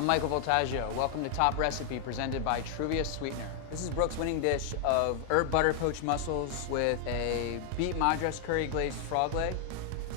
I'm Michael Voltaggio. Welcome to Top Recipe, presented by Truvia Sweetener. This is Brooke's winning dish of herb butter poached mussels with a beet madras curry glazed frog leg,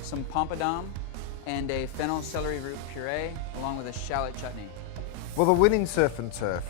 some pompadom, and a fennel celery root puree, along with a shallot chutney. Well, the winning surf and turf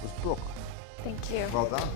was Brooke. Thank you. Well done.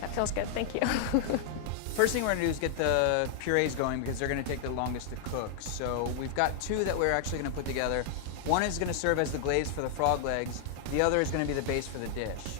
That feels good, thank you. First thing we're gonna do is get the purees going because they're gonna take the longest to cook. So we've got two that we're actually gonna put together. One is gonna serve as the glaze for the frog legs. The other is gonna be the base for the dish.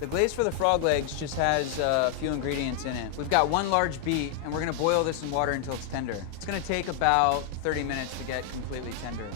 The glaze for the frog legs just has a few ingredients in it. We've got one large beet, and we're gonna boil this in water until it's tender. It's gonna take about 30 minutes to get completely tender.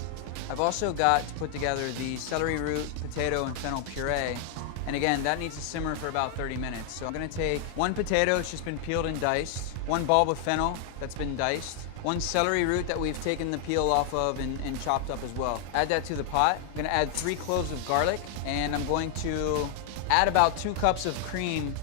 I've also got to put together the celery root, potato, and fennel puree. And again, that needs to simmer for about 30 minutes. So I'm gonna take one potato, it's just been peeled and diced, one bulb of fennel that's been diced, one celery root that we've taken the peel off of and chopped up as well. Add that to the pot. I'm gonna add 3 cloves of garlic, and I'm going to add about 2 cups of cream,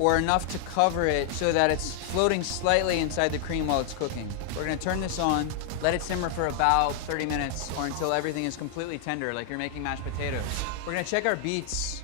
or enough to cover it so that it's floating slightly inside the cream while it's cooking. We're gonna turn this on, let it simmer for about 30 minutes or until everything is completely tender, like you're making mashed potatoes. We're gonna check our beets,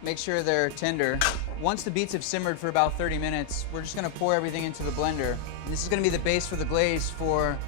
make sure they're tender. Once the beets have simmered for about 30 minutes, we're just gonna pour everything into the blender. And this is gonna be the base for the glaze for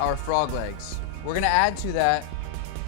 our frog legs. We're gonna add to that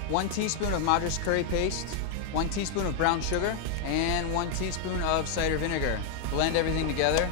1 teaspoon of madras curry paste, 1 teaspoon of brown sugar, and 1 teaspoon of cider vinegar. Blend everything together.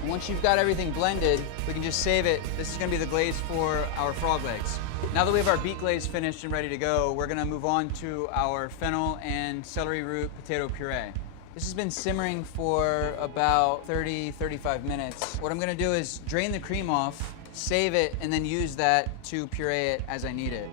And once you've got everything blended, we can just save it. This is gonna be the glaze for our frog legs. Now that we have our beet glaze finished and ready to go, we're gonna move on to our fennel and celery root potato puree. This has been simmering for about 30-35 minutes. What I'm gonna do is drain the cream off, save it, and then use that to puree it as I need it.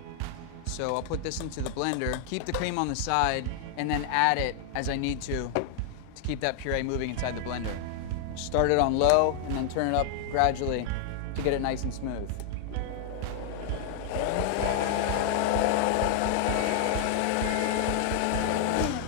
So I'll put this into the blender, keep the cream on the side, and then add it as I need to keep that puree moving inside the blender. Start it on low and then turn it up gradually to get it nice and smooth.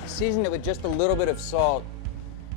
Season it with just a little bit of salt,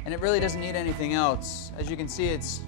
and it really doesn't need anything else. As you can see, it's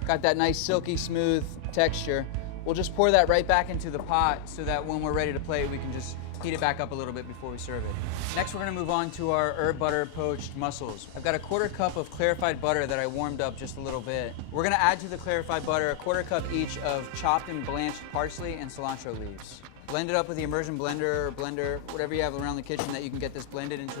got that nice silky smooth texture. We'll just pour that right back into the pot so that when we're ready to plate, we can just heat it back up a little bit before we serve it. Next, we're gonna move on to our herb butter poached mussels. I've got a 1/4 cup of clarified butter that I warmed up just a little bit. We're gonna add to the clarified butter a 1/4 cup each of chopped and blanched parsley and cilantro leaves. Blend it up with the immersion blender or blender, whatever you have around the kitchen that you can get this blended into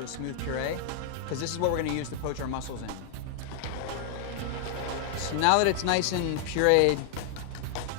a smooth puree, because this is what we're gonna use to poach our mussels in. So now that it's nice and pureed,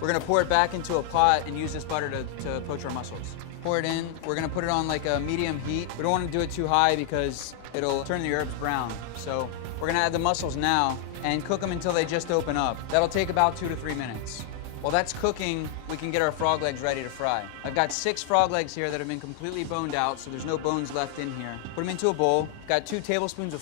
we're gonna pour it back into a pot and use this butter to poach our mussels. Pour it in. We're gonna put it on like a medium heat. We don't wanna do it too high because it'll turn the herbs brown. So we're gonna add the mussels now and cook them until they just open up. That'll take about 2 to 3 minutes. While that's cooking, we can get our frog legs ready to fry. I've got 6 frog legs here that have been completely boned out, so there's no bones left in here. Put them into a bowl. Got 2 tablespoons of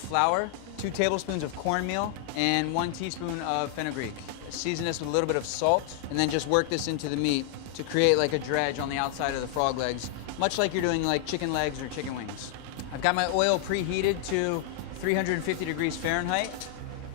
flour, 2 tablespoons of cornmeal, and 1 teaspoon of fenugreek. Season this with a little bit of salt, and then just work this into the meat to create like a dredge on the outside of the frog legs, much like you're doing like chicken legs or chicken wings. I've got my oil preheated to 350 degrees Fahrenheit,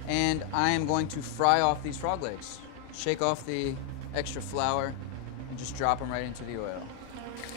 and I am going to fry off these frog legs. Shake off the extra flour and just drop them right into the oil.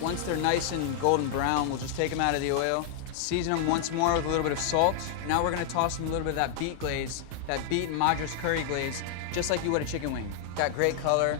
Once they're nice and golden brown, we'll just take them out of the oil, season them once more with a little bit of salt. Now we're gonna toss them a little bit of that beet glaze, that beet and madras curry glaze, just like you would a chicken wing. Got great color.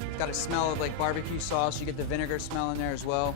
It's got a smell of like barbecue sauce. You get the vinegar smell in there as well.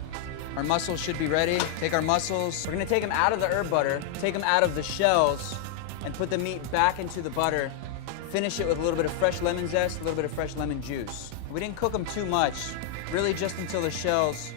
Our mussels should be ready. Take our mussels. We're gonna take them out of the herb butter, take them out of the shells, and put the meat back into the butter. Finish it with a little bit of fresh lemon zest, a little bit of fresh lemon juice. We didn't cook them too much, really just until the shells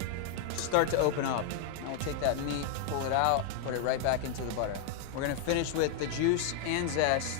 start to open up. Now we'll take that meat, pull it out, put it right back into the butter. We're gonna finish with the juice and zest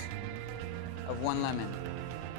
of 1 lemon.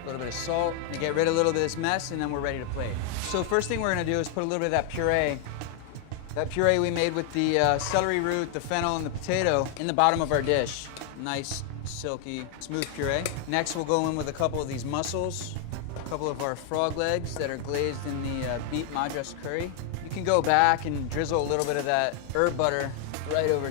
A little bit of salt to get rid of a little bit of this mess, and then we're ready to plate. So first thing we're gonna do is put a little bit of that puree we made with the celery root, the fennel, and the potato in the bottom of our dish. Nice, silky, smooth puree. Next, we'll go in with a couple of these mussels, a couple of our frog legs that are glazed in the beet madras curry. You can go back and drizzle a little bit of that herb butter right over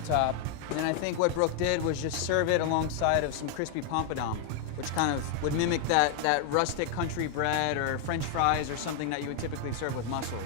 top. And then I think what Brooke did was just serve it alongside of some crispy pompadom. which kind of would mimic that rustic country bread or French fries or something that you would typically serve with mussels.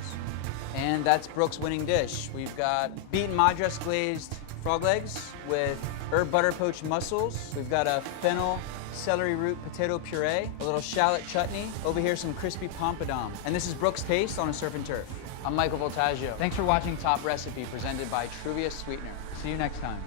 And that's Brooke's winning dish. We've got beaten madras glazed frog legs with herb butter poached mussels. We've got a fennel celery root potato puree, a little shallot chutney. Over here, some crispy pompadom. And this is Brooke's Taste on a Surf and Turf. I'm Michael Voltaggio. Thanks for watching Top Recipe, presented by Truvia Sweetener. See you next time.